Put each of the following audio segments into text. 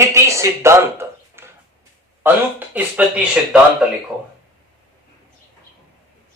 स्थिति सिद्धांत, अंत स्थिति सिद्धांत लिखो।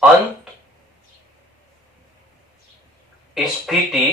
अंत स्थिति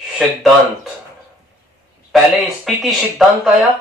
सिद्धांत, पहले स्थिति सिद्धांत आया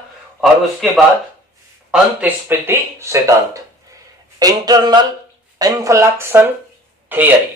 और उसके बाद अंत स्थिति सिद्धांत। इंटरनल इन्फ्लेक्शन थियरी,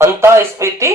अंत स्थिति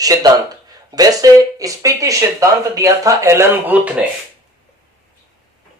सिद्धांत। वैसे स्थिति सिद्धांत दिया था एलन गुथ ने,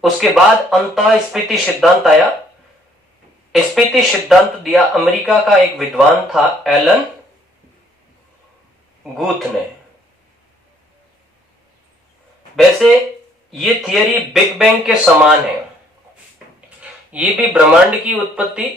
उसके बाद अंत स्थिति सिद्धांत आया। स्थिति सिद्धांत दिया अमेरिका का एक विद्वान था एलन गुथ ने। वैसे ये थियरी बिग बैंग के समान है, ये भी ब्रह्मांड की उत्पत्ति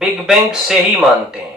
बिग बैंग से ही मानते हैं,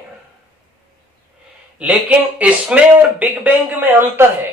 लेकिन इसमें और बिग बैंग में अंतर है,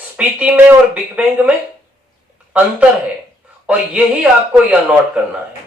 स्पीति में और बिग बैंग में अंतर है, और यही आपको यह नोट करना है।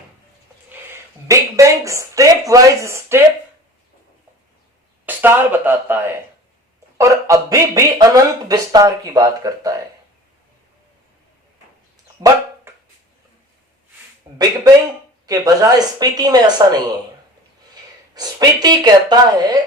Big bang step wise step star बताता है और अभी भी अनंत विस्तार की बात करता है, बट बिग बैंग के बजाय स्पीति में ऐसा नहीं है। स्पीति कहता है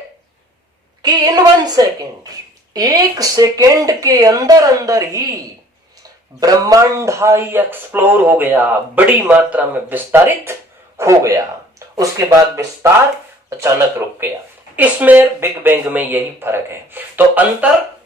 कि इन 1 सेकेंड, 1 सेकेंड के अंदर अंदर ही ब्रह्मांड हाई एक्सप्लोर हो गया, बड़ी मात्रा में विस्तारित हो गया, उसके बाद विस्तार अचानक रुक गया। इसमें बिग बैंग में यही फर्क है। तो अंतर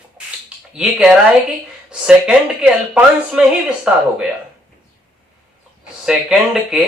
ये कह रहा है कि सेकेंड के अल्पांश में ही विस्तार हो गया, सेकेंड के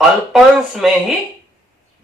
अल्पांश में ही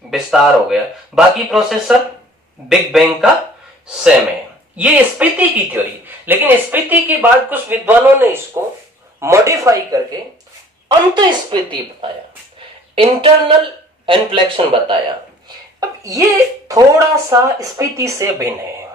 विस्तार हो गया, बाकी प्रोसेसर बिग बैंग का सेम है। ये स्पीति की थ्योरी, लेकिन स्पीति के बाद कुछ विद्वानों ने इसको मॉडिफाई करके अंत स्पीति बताया, इंटरनल इन्फ्लेक्शन बताया। अब ये थोड़ा सा स्पीति से भिन्न है।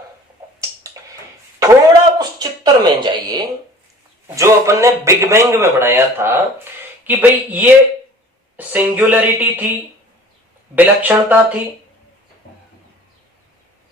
थोड़ा उस चित्र में जाइए जो अपन ने बिग बैंग में बनाया था कि भाई ये सिंगुलरिटी थी, विलक्षणता थी,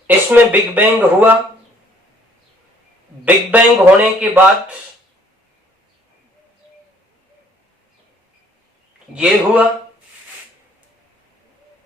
इसमें बिग बैंग हुआ, बिग बैंग होने के बाद ये हुआ,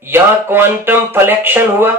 यहां क्वांटम फ्लेक्शन हुआ,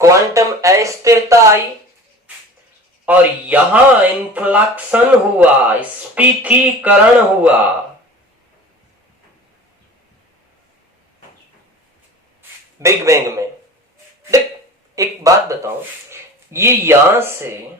क्वांटम अस्थिरता आई, और यहां इन्फ्लेक्शन हुआ, स्फीतीकरण हुआ। बिग बैंग में देख, एक बात बताऊं, ये यहां से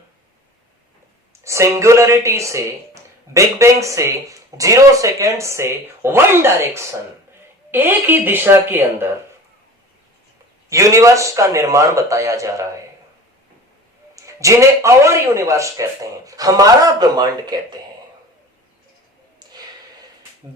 सिंगुलरिटी से, बिग बैंग से, 0 सेकेंड से 1 डायरेक्शन, एक ही दिशा के अंदर यूनिवर्स का निर्माण बताया जा रहा है, जिन्हें आवर यूनिवर्स कहते हैं, हमारा ब्रह्मांड कहते हैं।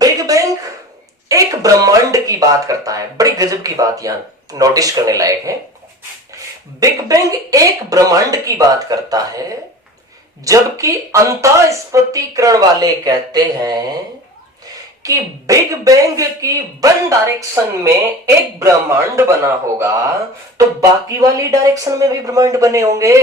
बिग बैंग एक ब्रह्मांड की बात करता है, बड़ी गजब की बात यहां नोटिस करने लायक है। बिग बैंग एक ब्रह्मांड की बात करता है, जबकि अंतःस्फीतीकरण वाले कहते हैं कि बिग बैंग की 1 डायरेक्शन में एक ब्रह्मांड बना होगा, तो बाकी वाली डायरेक्शन में भी ब्रह्मांड बने होंगे।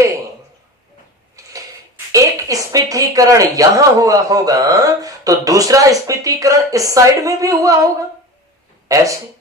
एक स्फीतीकरण यहां हुआ होगा तो दूसरा स्फीतीकरण इस साइड में भी हुआ होगा, ऐसे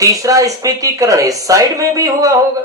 तीसरा स्फीतीकरण इस साइड में भी हुआ होगा,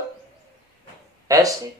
ऐसे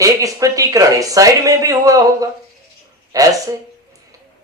एक स्फीतीकरण इस साइड में भी हुआ होगा, ऐसे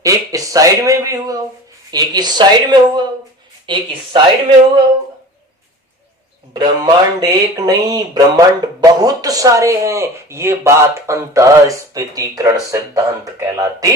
एक इस साइड में भी हुआ होगा, एक इस साइड में हुआ होगा, एक इस साइड में हुआ होगा। ब्रह्मांड एक नहीं, ब्रह्मांड बहुत सारे हैं, ये बात अंतःस्फीतीकरण सिद्धांत कहलाती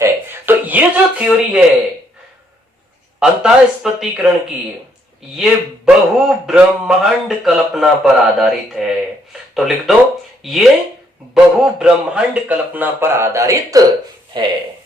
है। तो ये जो थ्योरी है अंतःस्फीतीकरण की, ये बहु ब्रह्मांड कल्पना पर आधारित है। तो लिख दो, ये बहु ब्रह्मांड कल्पना पर आधारित है।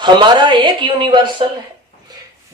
हमारा एक यूनिवर्सल है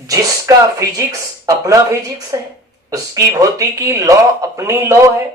जिसका फिजिक्स अपना फिजिक्स है, उसकी भौतिकी लॉ अपनी लॉ है।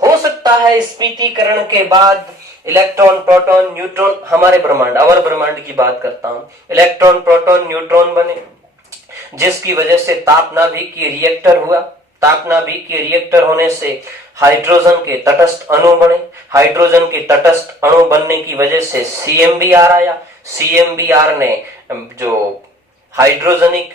हो सकता है स्फीतीकरण के बाद इलेक्ट्रॉन, प्रोटॉन, न्यूट्रॉन, हमारे ब्रह्मांड, अवर ब्रह्मांड की बात करता हूं, इलेक्ट्रॉन, प्रोटॉन, न्यूट्रॉन बने, जिसकी वजह से तापनाभिक की रिएक्टर हुआ, तापनाभिक के रिएक्टर होने से हाइड्रोजन के तटस्थ अणु बने, हाइड्रोजन के तटस्थ अणु बनने की वजह से CMBR आया, CMBR ने जो हाइड्रोजनिक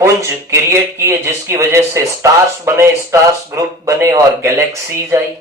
पुंज क्रिएट किए जिसकी वजह से स्टार्स बने, स्टार्स ग्रुप बने और गैलेक्सीज आई।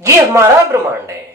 ये हमारा ब्रह्मांड है।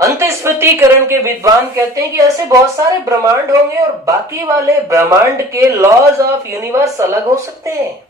अंतःस्फीतीकरण के विद्वान कहते हैं कि ऐसे बहुत सारे ब्रह्मांड होंगे और बाकी वाले ब्रह्मांड के लॉज ऑफ यूनिवर्स अलग हो सकते हैं,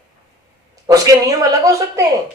उसके नियम अलग हो सकते हैं।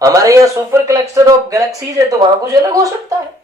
हमारे यहाँ सुपर क्लस्टर ऑफ गैलेक्सीज है तो वहां कुछ अलग हो सकता है।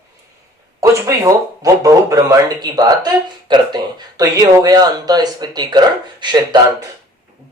कुछ भी हो, वो बहु ब्रह्मांड की बात करते हैं। तो ये हो गया अंतःस्फीतीकरण सिद्धांत।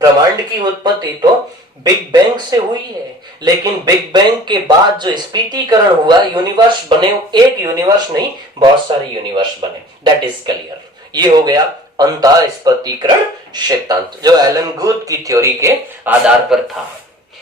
ब्रह्मांड की उत्पत्ति तो बिग बैंग से हुई है, लेकिन बिग बैंग के बाद जो स्फीतीकरण हुआ, यूनिवर्स बने, एक यूनिवर्स नहीं बहुत सारे यूनिवर्स बने। That is clear. ये हो गया अंतःस्फीतीकरण सिद्धांत जो एलन गुथ की थ्योरी के आधार पर था।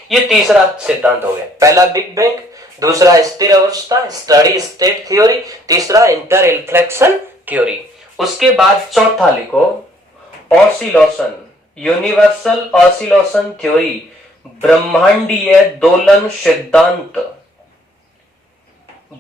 ये तीसरा सिद्धांत हो गया। पहला बिग बैंग, दूसरा स्थिर अवस्था स्टडी स्टेट थ्योरी, तीसरा इंटर रिफ्लेक्शन थ्योरी। उसके बाद चौथा लिखो ऑसिलोशन, यूनिवर्सल ऑसिलोशन थ्योरी, ब्रह्मांडीय दोलन सिद्धांत,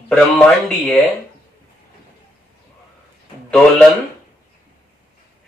ब्रह्मांडीय दोलन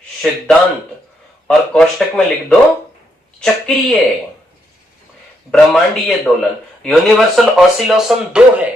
सिद्धांत और कोष्टक में लिख दो चक्रीय ब्रह्मांडीय दोलन। यूनिवर्सल ऑसिलेशन दो है,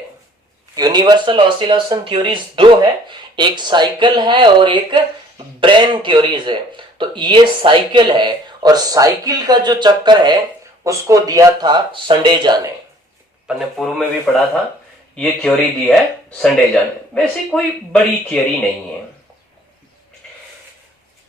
यूनिवर्सल ऑसिलेशन थ्योरीज दो है, एक साइकिल है और एक ब्रेन थ्योरीज है। तो ये साइकिल है और साइकिल का जो चक्कर है उसको दिया था संडेजा ने, अपने पूर्व में भी पढ़ा था। ये थ्योरी दी है संडेजा ने, वैसे कोई बड़ी थ्योरी नहीं है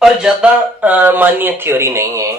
और ज्यादा मान्य थ्योरी नहीं है।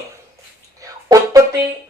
उत्पत्ति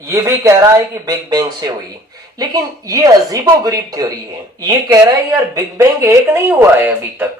ये भी कह रहा है कि बिग बैंग से हुई, लेकिन ये अजीबोगरीब थ्योरी है। ये कह रहा है यार बिग बैंग एक नहीं हुआ है अभी तक,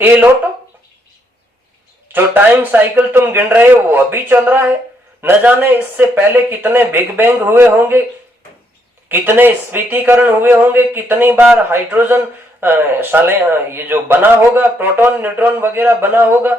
ए लोटो जो टाइम साइकिल तुम गिन रहे हो वो अभी चल रहा है। न जाने इससे पहले कितने बिग बैंग हुए होंगे, कितने स्फीतीकरण हुए होंगे, कितनी बार हाइड्रोजन साले ये जो बना होगा, प्रोटॉन न्यूट्रॉन वगैरह बना होगा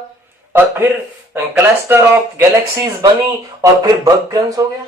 और फिर क्लस्टर ऑफ गैलेक्सीज बनी और फिर बिग क्रंच हो गया,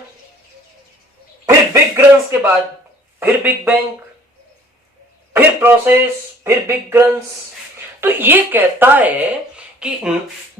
फिर बिग क्रंच के बाद फिर बिग बैंग, फिर प्रोसेस, फिर बिग क्रंच। तो ये कहता है कि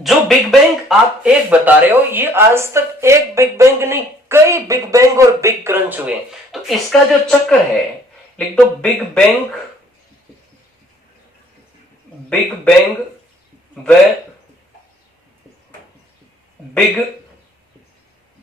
जो बिग बैंग आप एक बता रहे हो, ये आज तक एक बिग बैंग नहीं कई बिग बैंग और बिग क्रंच हुए। तो इसका जो चक्र है लिख दो बिग बैंग, बिग बैंग व बिग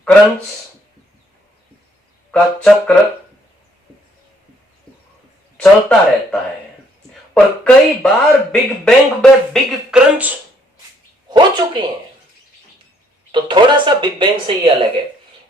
क्रंच का चक्र चलता रहता है और कई बार बिग बैंग व बिग क्रंच हो चुके हैं। तो थोड़ा सा बिग बैंग से ये अलग है,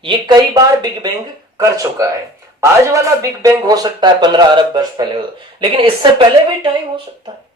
ये कई बार बिग बैंग कर चुका है। आज वाला बिग बैंग हो सकता है 15 अरब वर्ष पहले हो, लेकिन इससे पहले भी टाइम हो सकता है।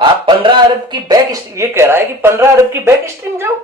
आप 15 अरब की बैक, ये कह रहा है कि 15 अरब की बैक स्ट्रीम जाओ,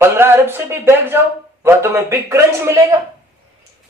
15 अरब से भी बैक जाओ, वहां तुम्हें बिग क्रंच मिलेगा।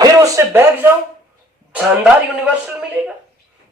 फिर उससे बैक जाओ, शानदार यूनिवर्सल मिलेगा।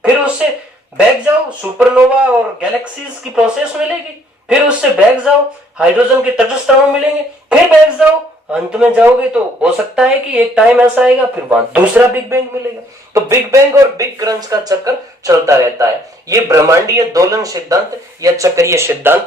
फिर उससे बैक जाओ, सुपरनोवा और गैलेक्सीज की प्रोसेस मिलेगी। फिर उससे बैक जाओ, हाइड्रोजन के तटस्थ अणु मिलेंगे। फिर बैक जाओ, अंत में जाओगे तो हो सकता है कि एक टाइम ऐसा आएगा फिर वहां दूसरा बिग बैंग मिलेगा। तो बिग बैंग और बिग क्रंच का चक्कर चलता रहता है। ये ब्रह्मांडीय दोलन सिद्धांत या चक्रीय सिद्धांत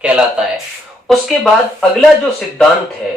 कहलाता है। उसके बाद अगला जो सिद्धांत है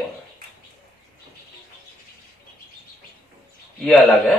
ये अलग है,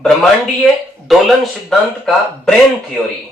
ब्रह्मांडीय दोलन सिद्धांत का ब्रेन थ्योरी।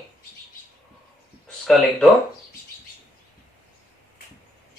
उसका लिख दो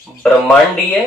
ब्रह्मांडीय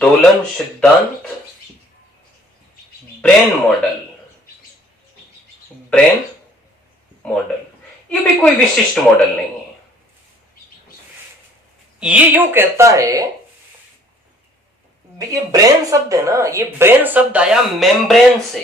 दोलन सिद्धांत ब्रेन मॉडल, ब्रेन मॉडल। ये भी कोई विशिष्ट मॉडल नहीं है। ये यूं कहता है, ये ब्रेन शब्द है ना, ये ब्रेन शब्द आया मेम्ब्रेन से,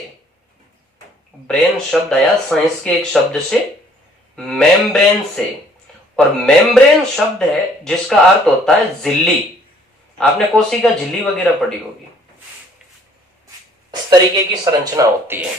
ब्रेन शब्द आया साइंस के एक शब्द से, मेम्ब्रेन से। और मेम्ब्रेन शब्द है जिसका अर्थ होता है झिल्ली। आपने कोशिका झिल्ली वगैरह पढ़ी होगी, इस तरीके की संरचना होती है,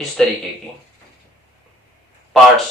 इस तरीके की पार्ट्स।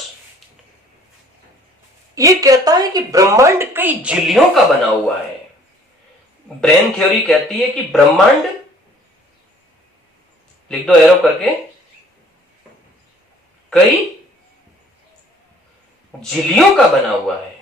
ये कहता है कि ब्रह्मांड कई झिल्लियों का बना हुआ है। ब्रेन थ्योरी कहती है कि ब्रह्मांड, लिख दो एरो करके, कई झिल्लियों का बना हुआ है,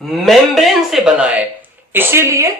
मेम्ब्रेन से बना है, इसीलिए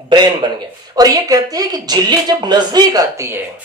ब्रेन बन गया। और ये कहती है कि झिल्ली जब नजदीक आती है,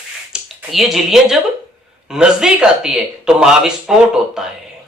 ये झिल्लियां जब नजदीक आती है तो महाविस्फोट होता है।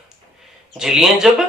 झिल्लियां जब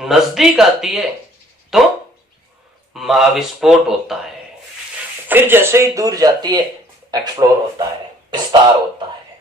नजदीक आती है तो महाविस्फोट होता है, फिर जैसे ही दूर जाती है एक्सप्लोर होता है, विस्तार होता है।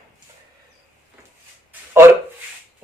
और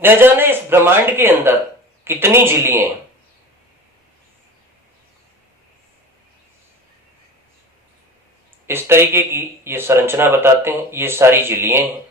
न जाने इस ब्रह्मांड के अंदर कितनी झिल्लियां हैं। इस तरीके की ये संरचना बताते हैं, ये सारी झिल्लियां हैं।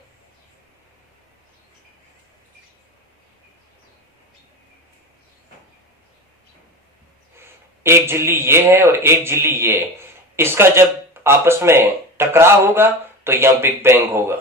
एक झिल्ली ये है और एक झिल्ली ये है। इसका जब आपस में टकराव होगा तो यहां बिग बैंग होगा,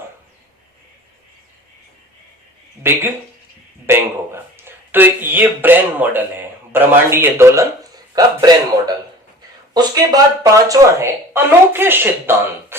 बिग बैंग होगा। तो ये ब्रेन मॉडल है, ब्रह्मांडीय दोलन का ब्रेन मॉडल। उसके बाद पांचवा है अनोखे सिद्धांत।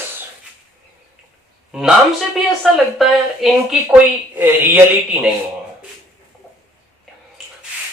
नाम से भी ऐसा लगता है इनकी कोई रियलिटी नहीं है।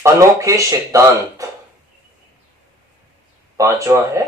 अनोखे सिद्धांत पांचवा है,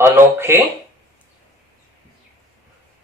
अनोखे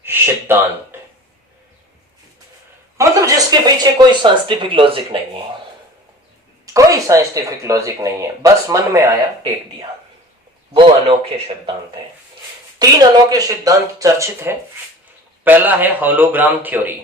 सिद्धांत, मतलब जिसके पीछे कोई साइंटिफिक लॉजिक नहीं है, कोई साइंटिफिक लॉजिक नहीं है, बस मन में आया टेक दिया, वो अनोखे सिद्धांत है। 3 अनोखे सिद्धांत चर्चित है। पहला है होलोग्राम थ्योरी।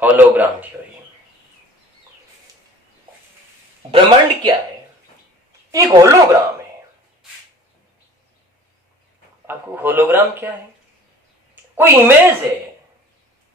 होलोग्राम थ्योरी, ब्रह्मांड क्या है? एक होलोग्राम है। आपको होलोग्राम क्या है? कोई इमेज है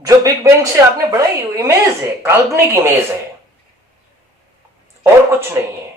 जो बिग बैंग से आपने बनाई हुई इमेज है, काल्पनिक इमेज है और कुछ नहीं है।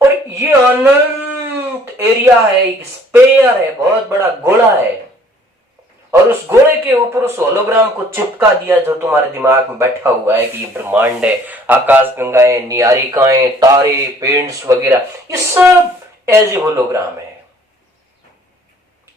और ये अनंत एरिया है, एक स्पेयर है, बहुत बड़ा गोला है, और उस गोले के ऊपर उस होलोग्राम को चिपका दिया जो तुम्हारे दिमाग में बैठा हुआ है कि ये ब्रह्मांड है, आकाश गंगाएं, नियारिकाएं, तारे, पेंट्स वगैरह, ये सब एज ए होलोग्राम है।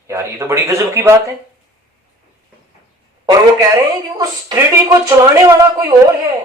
यार ये तो बड़ी गजब की बात है। और वो कह रहे हैं कि उस 3D को चलाने वाला कोई और है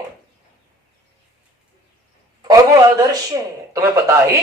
और वो अदृश्य है, तुम्हें पता ही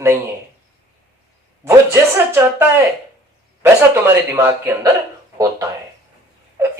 नहीं है। वो जैसा चाहता है वैसा तुम्हारे दिमाग के अंदर होता है।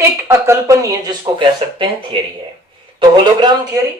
एक अकल्पनीय जिसको कह सकते हैं थियरी है। तो होलोग्राम थियरी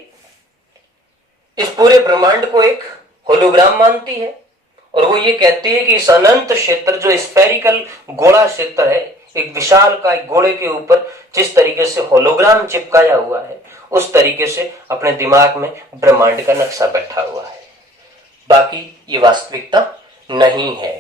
इस पूरे ब्रह्मांड को एक होलोग्राम मानती है और वो ये कहती है कि इस अनंत क्षेत्र जो स्फेरिकल गोला क्षेत्र है, एक विशाल का एक गोले के ऊपर जिस तरीके से होलोग्राम चिपकाया हुआ है, उस तरीके से अपने दिमाग में ब्रह्मांड का नक्शा बैठा हुआ है, बाकी ये वास्तविकता नहीं है।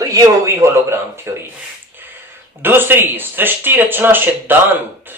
तो ये होगी होलोग्राम थ्योरी। दूसरी, सृष्टि रचना सिद्धांत।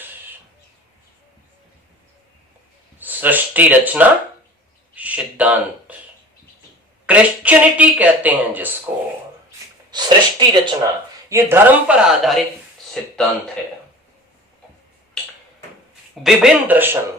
सृष्टि रचना सिद्धांत, क्रिश्चियनिटी कहते हैं जिसको। सृष्टि रचना ये धर्म पर आधारित सिद्धांत है। विभिन्न दर्शन,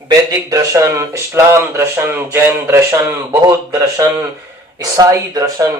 वैदिक दर्शन, इस्लाम दर्शन, जैन दर्शन, बौद्ध दर्शन, ईसाई दर्शन,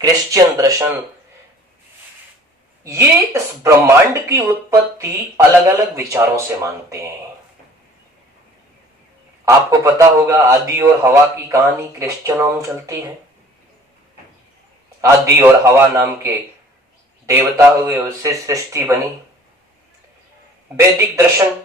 क्रिश्चियन दर्शन, ये इस ब्रह्मांड की उत्पत्ति अलग अलग विचारों से मानते हैं। आपको पता होगा आदि और हवा की कहानी क्रिश्चियनों में चलती है। आदि और हवा नाम के देवता हुए, उससे सृष्टि बनी। वैदिक दर्शन,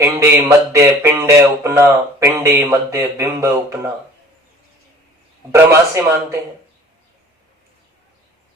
इंडे मध्य पिंडे उपना, पिंडे मध्य बिंब उपना, ब्रह्मा से मानते हैं।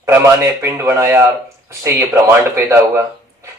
ब्रह्मा ने पिंड बनाया, उससे ये ब्रह्मांड पैदा हुआ।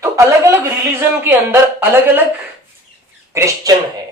तो अलग अलग रिलीजन के अंदर अलग अलग क्रिश्चियन है,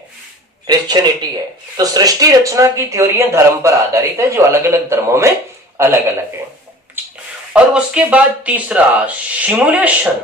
क्रिश्चियनिटी है। तो सृष्टि रचना की थ्योरियां धर्म पर आधारित है जो अलग अलग धर्मों में अलग अलग है। और उसके बाद तीसरा, सिमुलेशन,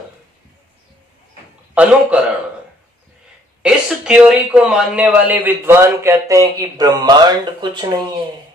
अनुकरण। इस थ्योरी को मानने वाले विद्वान कहते हैं कि ब्रह्मांड कुछ नहीं है,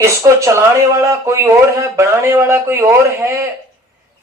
इसको चलाने वाला कोई और है, बनाने वाला कोई और है,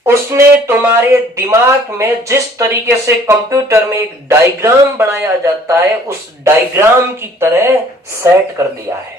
उसने तुम्हारे दिमाग में जिस तरीके से कंप्यूटर में एक डायग्राम बनाया जाता है उस डायग्राम की तरह सेट कर दिया है।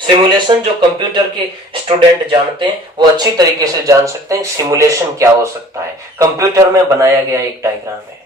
सिमुलेशन जो कंप्यूटर के स्टूडेंट जानते हैं वो अच्छी तरीके से जान सकते हैं सिमुलेशन क्या हो सकता है। कंप्यूटर में बनाया गया एक डायग्राम है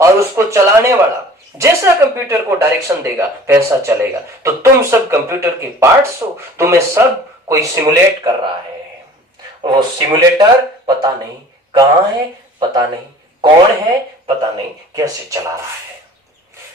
और उसको चलाने वाला जैसा कंप्यूटर को डायरेक्शन देगा वैसा चलेगा। तो तुम सब कंप्यूटर के पार्ट्स हो, तुम्हें सब कोई सिमुलेट कर रहा है। वो सिमुलेटर पता नहीं कहां है, पता नहीं कौन है, पता नहीं कैसे चला रहा है।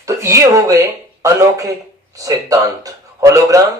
तो ये हो गए अनोखे सिद्धांत, होलोग्राम,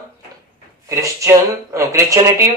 क्रिश्चियनिटी,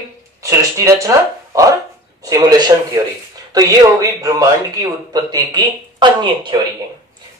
सृष्टि रचना और सिमुलेशन थ्योरी। तो ये हो गई ब्रह्मांड की उत्पत्ति की अन्य थ्योरी है।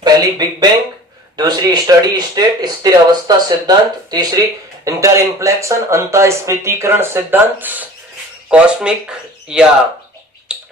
पहली बिग बैंग, दूसरी स्टडी स्टेट स्थिर अवस्था सिद्धांत, तीसरी इंटर इन्फ्लेक्शन अंतः स्फीतीकरण सिद्धांत, कॉस्मिक या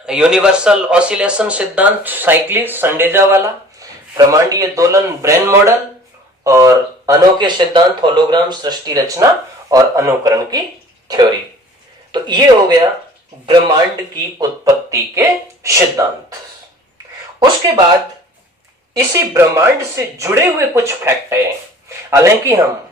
यूनिवर्सल ऑसिलेशन सिद्धांत साइक्लिक संडेजा वाला, ब्रह्मांडीय दोलन ब्रेन मॉडल और अनोखे सिद्धांत होलोग्राम, सृष्टि रचना और अनुकरण की थ्योरी। तो ये हो गया ब्रह्मांड की उत्पत्ति के सिद्धांत। उसके बाद इसी ब्रह्मांड से जुड़े हुए कुछ फैक्ट हैं। हालांकि हम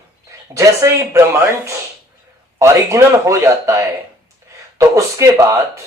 जैसे ही ब्रह्मांड ओरिजिनल हो जाता है तो उसके बाद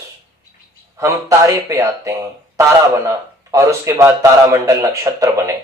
हम तारे पे आते हैं, तारा बना और उसके बाद तारामंडल नक्षत्र बने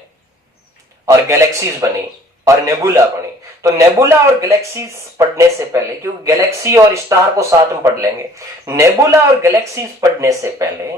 और गैलेक्सीज बनी और नेबुला बनी। तो नेबुला और गैलेक्सीज पढ़ने से पहले, क्योंकि गैलेक्सी और स्टार को साथ में पढ़ लेंगे, नेबुला और गैलेक्सीज पढ़ने से पहले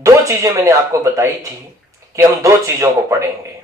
दो चीजें मैंने आपको बताई थी कि हम दो चीजों को पढ़ेंगे।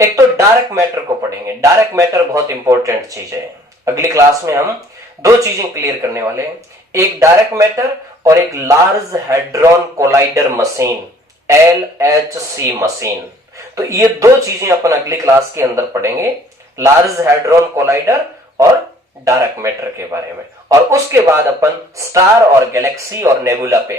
एक तो डार्क मैटर को पढ़ेंगे। डार्क मैटर बहुत इंपॉर्टेंट चीज है। अगली क्लास में हम दो चीजें क्लियर करने वाले हैं, एक डार्क मैटर और एक large hadron collider machine, LHC machine. तो ये दो चीजें अपन अगली क्लास के अंदर पढ़ेंगे, लार्ज हैड्रॉन कोलाइडर और डार्क मैटर के बारे में। और उसके बाद अपन स्टार और गैलेक्सी और नेबुला पे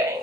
आएंगे।